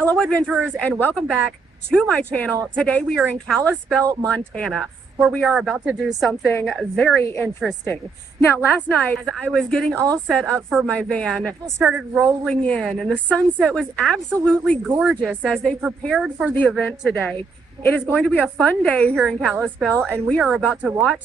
Hello adventurers and welcome back to my channel. Today we are in Kalispell, Montana, where we are about to do something very interesting. Now last night as I was getting all set up for my van, people started rolling in and the sunset was absolutely gorgeous as they prepared for the event today. It is going to be a fun day here in Kalispell and we are about to watch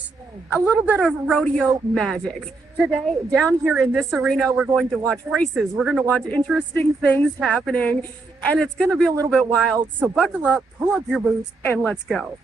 a little bit of rodeo magic. Today, down here in this arena, we're going to watch races. We're going to watch interesting things happening, and it's going to be a little bit wild. So buckle up, pull up your boots, and let's go.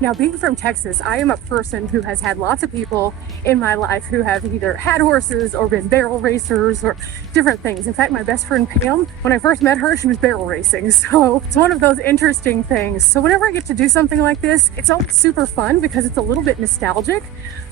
Now, being from Texas, I am a person who has had lots of people in my life who have either had horses or been barrel racers or different things. In fact, my best friend Pam, when I first met her, she was barrel racing. So it's one of those interesting things. So whenever I get to do something like this, it's always super fun because it's a little bit nostalgic,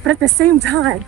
but at the same time,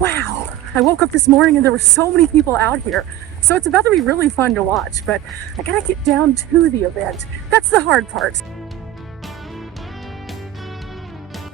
wow, I woke up this morning and there were so many people out here. So it's about to be really fun to watch, but I gotta get down to the event. That's the hard part.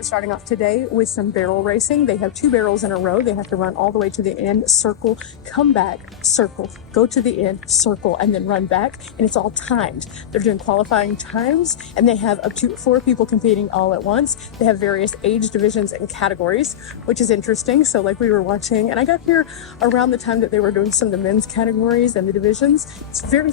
Starting off today with some barrel racing. They have two barrels in a row. They have to run all the way to the end, circle, come back, circle, go to the end, circle, and then run back. And it's all timed. They're doing qualifying times, and they have up to 4 people competing all at once. They have various age divisions and categories, which is interesting. So like we were watching, and I got here around the time that they were doing some of the men's categories and the divisions. It's very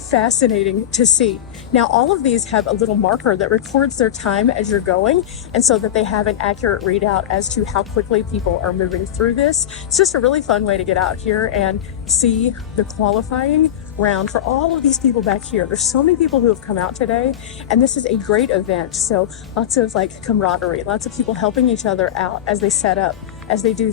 fascinating to see. Now, all of these have a little marker that records their time as you're going, and so that they have an accurate readout as to how quickly people are moving through this. It's just a really fun way to get out here and see the qualifying round for all of these people back here. There's so many people who have come out today, and this is a great event. So lots of like camaraderie, lots of people helping each other out as they set up, as they do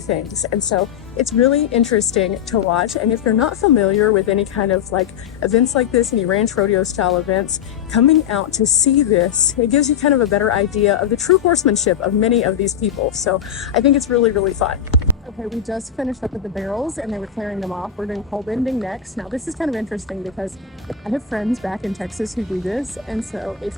things. And so it's really interesting to watch. And if you're not familiar with any kind of like events like this, any ranch rodeo style events, coming out to see this, it gives you kind of a better idea of the true horsemanship of many of these people. So I think it's really, really fun. Okay, we just finished up with the barrels and they were clearing them off. We're doing pole bending next. Now this is kind of interesting because I have friends back in Texas who do this. And so it's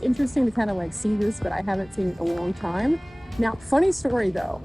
interesting to kind of like see this, but I haven't seen it in a long time. Now, funny story though,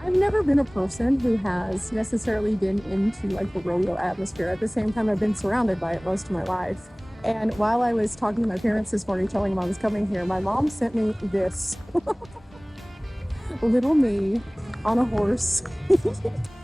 I've never been a person who has necessarily been into like the rodeo atmosphere. At the same time, I've been surrounded by it most of my life. And while I was talking to my parents this morning, telling them I was coming here, my mom sent me this little me on a horse.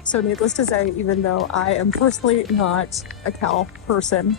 So needless to say, even though I am personally not a cow person,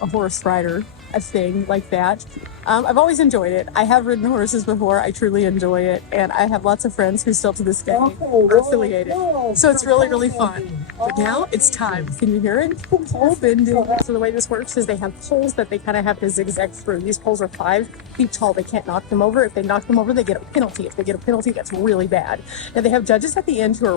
a horse rider, a thing like that, I've always enjoyed it. I have ridden horses before. I truly enjoy it. And I have lots of friends who still to this day are affiliated. So it's really, really fun. But now it's time. Can you hear it? Pole bending. So the way this works is they have poles that they kind of have to zigzag through. These poles are 5 feet tall. They can't knock them over. If they knock them over, they get a penalty. If they get a penalty, that's really bad. Now they have judges at the end who are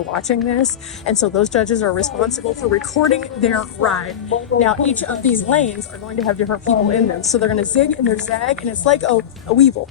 watching this. And so those judges are responsible for recording their ride. Now each of these lanes are going to have different people in them. So they're going to zig and they're zag. And it's like a weevil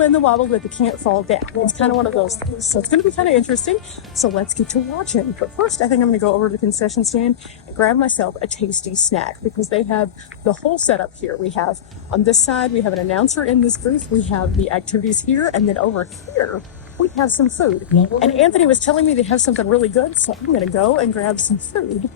in the wobble, but they can't fall down. It's kind of one of those things. So it's going to be kind of interesting. So let's get to watching. But first, I think I'm going to go over to the concession stand and grab myself a tasty snack because they have the whole setup here. We have on this side, we have an announcer in this booth. We have the activities here, and then over here, we have some food. And Anthony was telling me they have something really good, so I'm going to go and grab some food.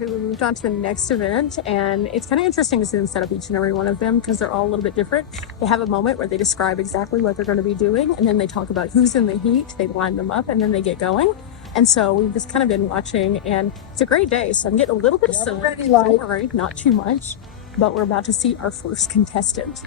We moved on to the next event, and it's kind of interesting to see them set up each and every one of them because they're all a little bit different. They have a moment where they describe exactly what they're going to be doing, and then they talk about who's in the heat. They line them up, and then they get going. And so we've just kind of been watching, and it's a great day. So I'm getting a little bit of sun. Don't worry, not too much, but we're about to see our first contestant.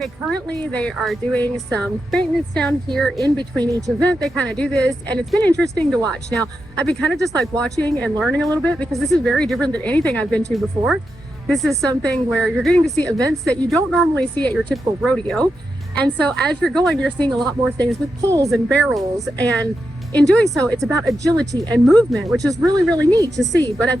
Okay, currently they are doing some maintenance down here in between each event. They kind of do this, and it's been interesting to watch. Now, I've been kind of just like watching and learning a little bit because this is very different than anything I've been to before. This is something where you're getting to see events that you don't normally see at your typical rodeo. And so as you're going, you're seeing a lot more things with poles and barrels. And in doing so, it's about agility and movement, which is really, really neat to see. But at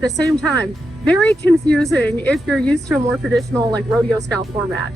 the same time, very confusing if you're used to a more traditional like rodeo style format.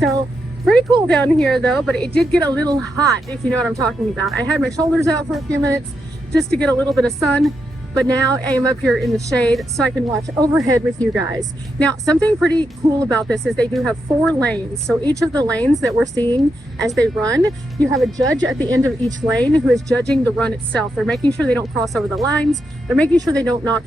So pretty cool down here though, but it did get a little hot, if you know what I'm talking about. I had my shoulders out for a few minutes just to get a little bit of sun, but now I am up here in the shade so I can watch overhead with you guys. Now, something pretty cool about this is they do have 4 lanes. So each of the lanes that we're seeing as they run, you have a judge at the end of each lane who is judging the run itself. They're making sure they don't cross over the lines. They're making sure they don't knock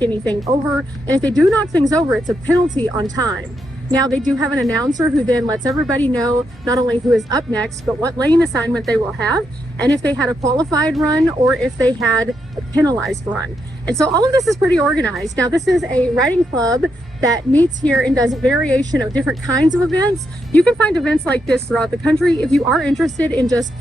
anything over. And if they do knock things over, it's a penalty on time. Now they do have an announcer who then lets everybody know not only who is up next, but what lane assignment they will have, and if they had a qualified run or if they had a penalized run. And so all of this is pretty organized. Now this is a riding club that meets here and does a variation of different kinds of events. You can find events like this throughout the country if you are interested in just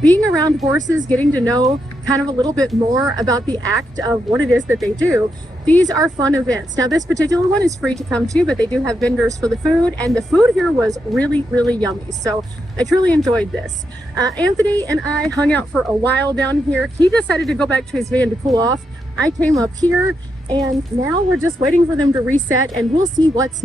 being around horses, getting to know kind of a little bit more about the act of what it is that they do. These are fun events. Now this particular one is free to come to, but they do have vendors for the food, and the food here was really, really yummy. So I truly enjoyed this. Anthony and I hung out for a while down here. He decided to go back to his van to cool off. I came up here, and now we're just waiting for them to reset, and we'll see what's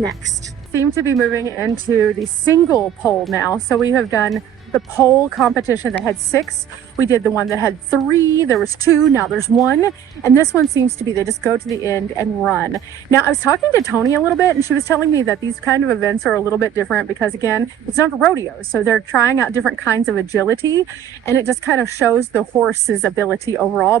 next. Seem to be moving into the single pole now. So we have done the pole competition that had 6. We did the one that had 3. There was 2. Now there's 1. And this one seems to be they just go to the end and run. Now I was talking to Tony a little bit, and she was telling me that these kind of events are a little bit different because, again, it's not a rodeo. So they're trying out different kinds of agility, and it just kind of shows the horse's ability overall,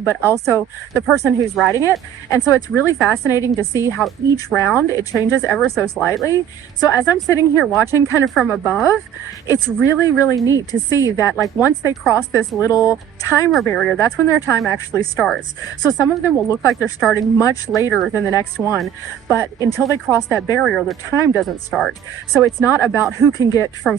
but also the person who's riding it. And so it's really fascinating to see how each round it changes ever so slightly. So as I'm sitting here watching kind of from above, it's really, really neat to see that like once they cross this little timer barrier, that's when their time actually starts. So some of them will look like they're starting much later than the next one, but until they cross that barrier, their time doesn't start. So it's not about who can get from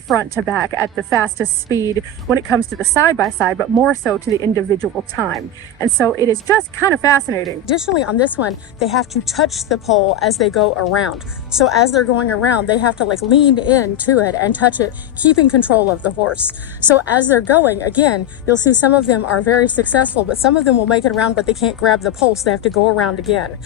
front to back at the fastest speed when it comes to the side by side, but more so to the individual time. And so it is just kind of fascinating. Additionally, on this one, they have to touch the pole as they go around. So as they're going around, they have to like lean into it and touch it, keeping control of the horse. So as they're going, again, you'll see some of them are very successful, but some of them will make it around, but they can't grab the pole, so they have to go around again.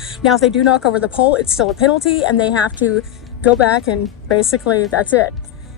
Now, if they do knock over the pole, it's still a penalty, and they have to go back, and basically that's it.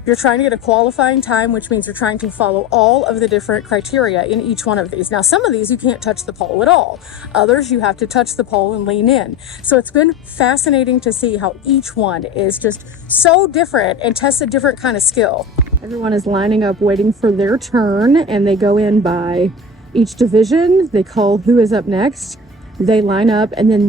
You're trying to get a qualifying time, which means you're trying to follow all of the different criteria in each one of these. Now, some of these you can't touch the pole at all. Others you have to touch the pole and lean in. So it's been fascinating to see how each one is just so different and tests a different kind of skill. Everyone is lining up waiting for their turn, and they go in by each division. They call who is up next. They line up, and then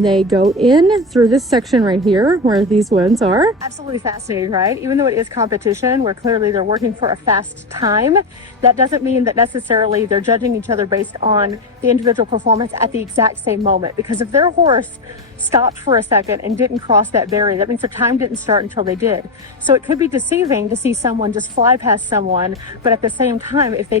they go in through this section right here where these ones are. Absolutely fascinating, right? Even though it is competition where clearly they're working for a fast time, that doesn't mean that necessarily they're judging each other based on the individual performance at the exact same moment. Because if their horse stopped for a second and didn't cross that barrier, that means their time didn't start until they did. So it could be deceiving to see someone just fly past someone, but at the same time, if they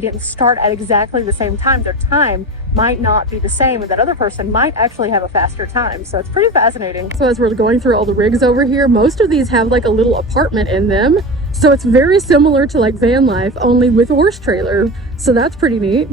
didn't start at exactly the same time, their time might not be the same, and that other person might actually have a faster time. So it's pretty fascinating. So as we're going through all the rigs over here, most of these have like a little apartment in them. So it's very similar to like Vanlife, only with a horse trailer. So that's pretty neat.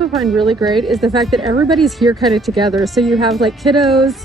I find really great is the fact that everybody's here kind of together. So you have like kiddos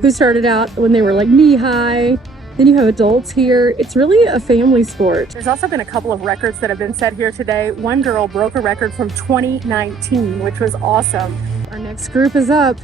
who started out when they were like knee high, then you have adults here. It's really a family sport. There's also been a couple of records that have been set here today. One girl broke a record from 2019, which was awesome. Our next group is up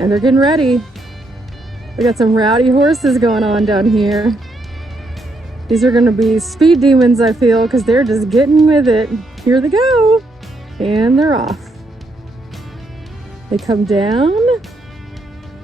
and they're getting ready. We got some rowdy horses going on down here. These are going to be speed demons, I feel, because they're just getting with it. Here they go, and they're off. They come down,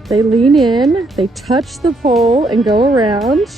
they lean in, they touch the pole and go around.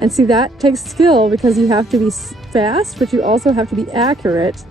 And see, that takes skill because you have to be fast, but you also have to be accurate.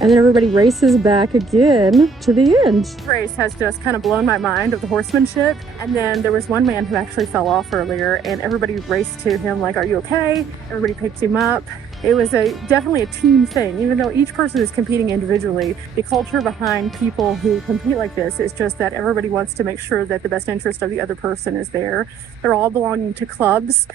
And then everybody races back again to the end. This race has just kind of blown my mind of the horsemanship. And then there was one man who actually fell off earlier, and everybody raced to him like, "Are you okay?" Everybody picked him up. It was definitely a team thing. Even though each person is competing individually, the culture behind people who compete like this is just that everybody wants to make sure that the best interest of the other person is there. They're all belonging to clubs,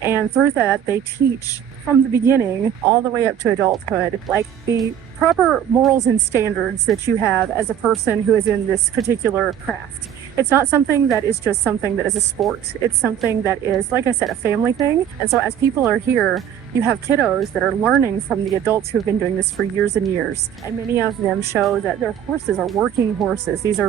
and through that they teach from the beginning all the way up to adulthood, like the proper morals and standards that you have as a person who is in this particular craft. It's not something that is just something that is a sport. It's something that is, like I said, a family thing. And so as people are here, you have kiddos that are learning from the adults who have been doing this for years and years. And many of them show that their horses are working horses. These are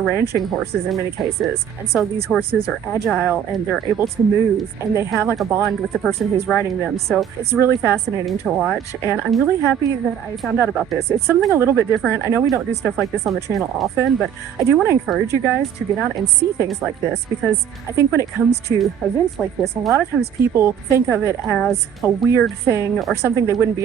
ranching horses in many cases. And so these horses are agile and they're able to move, and they have like a bond with the person who's riding them. So it's really fascinating to watch. And I'm really happy that I found out about this. It's something a little bit different. I know we don't do stuff like this on the channel often, but I do want to encourage you guys to get out and see things like this, because I think when it comes to events like this, a lot of times people think of it as a weird thing or something they wouldn't be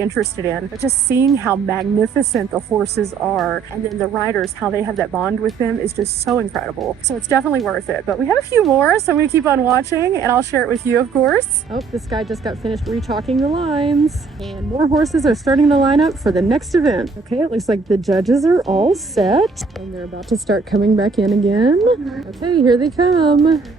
interested in. But just seeing how magnificent the horses are, and then the riders, how they have that bond with them, is just so incredible. So it's definitely worth it. But we have a few more, so I'm going to keep on watching, and I'll share it with you, of course. Oh, this guy just got finished rechalking the lines, and more horses are starting to line up for the next event. Okay, it looks like the judges are all set, and they're about to start coming back in again. Okay, here they come.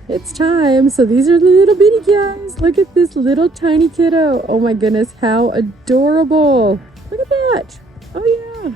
It's time. So these are the little bitty guys. Look at this little tiny kiddo. Oh my goodness, how adorable. Look at that. Oh yeah.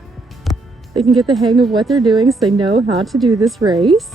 They can get the hang of what they're doing, so they know how to do this race.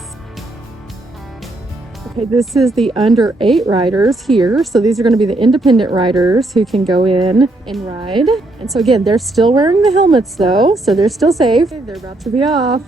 Okay, this is the under 8 riders here. So these are going to be the independent riders who can go in and ride. And so again, they're still wearing the helmets though, so they're still safe. Okay, they're about to be off.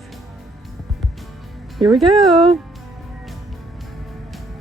Here we go.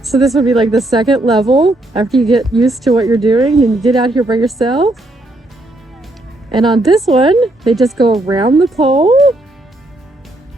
So this would be like the second level after you get used to what you're doing and you get out here by yourself. And on this one, they just go around the pole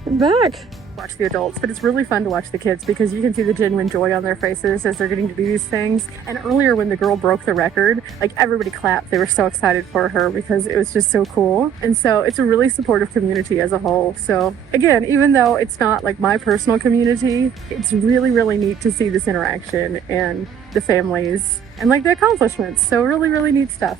and back. Watch the adults, but it's really fun to watch the kids because you can see the genuine joy on their faces as they're getting to do these things. And earlier when the girl broke the record, like everybody clapped. They were so excited for her because it was just so cool. And so it's a really supportive community as a whole. So again, even though it's not like my personal community, it's really, really neat to see this interaction and the families and like the accomplishments. So really, really neat stuff.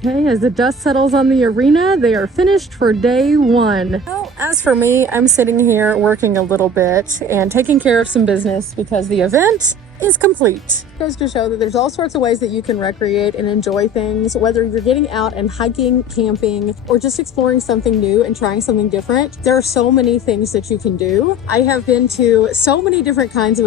Okay, as the dust settles on the arena, they are finished for day 1. Well, as for me, I'm sitting here working a little bit and taking care of some business because the event is complete. It goes to show that there's all sorts of ways that you can recreate and enjoy things, whether you're getting out and hiking, camping, or just exploring something new and trying something different. There are so many things that you can do. I have been to so many different kinds of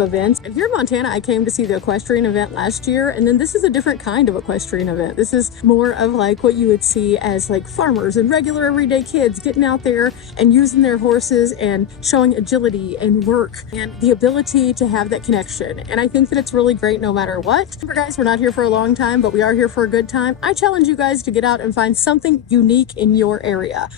events. And here in Montana, I came to see the equestrian event last year, and then this is a different kind of equestrian event. This is more of like what you would see as like farmers and regular everyday kids getting out there and using their horses and showing agility and work and the ability to have that connection. And I think that it's really great no matter what. Remember guys, we're not here for a long time, but we are here for a good time. I challenge you guys to get out and find something unique in your area.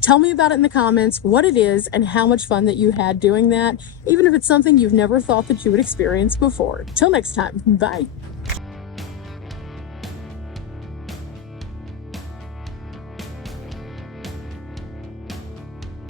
Tell me about it in the comments, what it is and how much fun that you had doing that, even if it's something you've never thought that you would experience before. Till next time, bye.